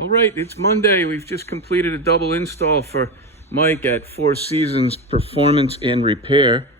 All right, it's Monday. We've just completed a double install for Mike at Four Seasons Performance and Repair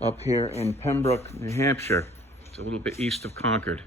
up here in Pembroke, New Hampshire. It's a little bit east of Concord.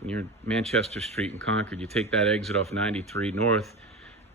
When you're Manchester Street in Concord, you take that exit off 93 North,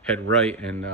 head right, and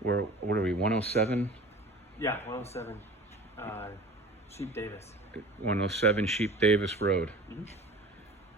what are we, 107? Yeah, 107 Sheep Davis. 107 Sheep Davis Road. Mm-hmm.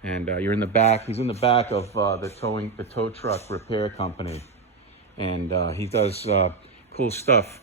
And you're in the back. He's in the back of the tow truck repair company, and he does cool stuff.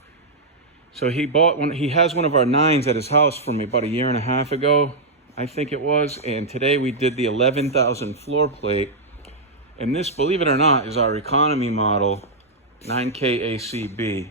So he bought one. He has one of our 9s at his house from me about 1.5 years ago, I think it was. And today we did the 11,000 floor plate. And this, believe it or not, is our economy model 9K ACB.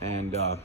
And I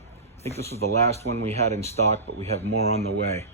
think this was the last one we had in stock, but we have more on the way.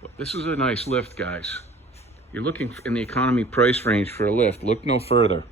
But this is a nice lift, guys. You're looking in the economy price range for a lift, look no further.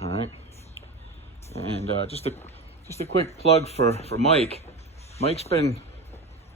All right. And just a quick plug for Mike. Mike's been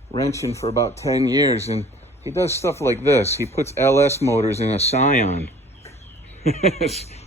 wrenching for about 10 years, and he does stuff like this. He puts LS motors in a Scion.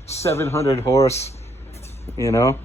700 horse, you know.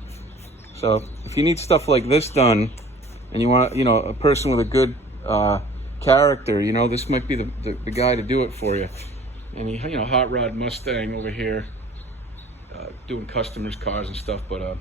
So if you need stuff like this done, and you want, a person with a good character, this might be the guy to do it for you. And he, hot rod Mustang over here, doing customers' cars and stuff. But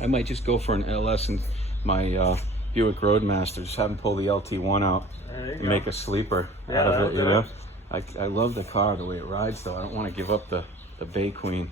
I might just go for an LS and my Buick Roadmaster. Just have him pull the LT1 out and make a sleeper out of it. I love the car, the way it rides, though. I don't want to give up the Bay Queen,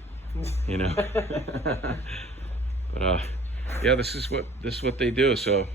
But yeah, this is what they do. So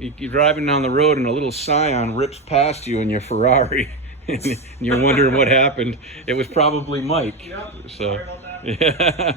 you're driving down the road and a little Scion rips past you in your Ferrari, and you're wondering what happened. It was probably Mike. Yep. So, sorry about that. Yeah.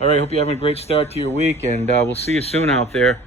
All right. Hope you're having a great start to your week, and we'll see you soon out there.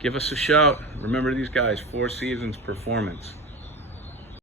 Give us a shout. Remember these guys, Four Seasons Performance.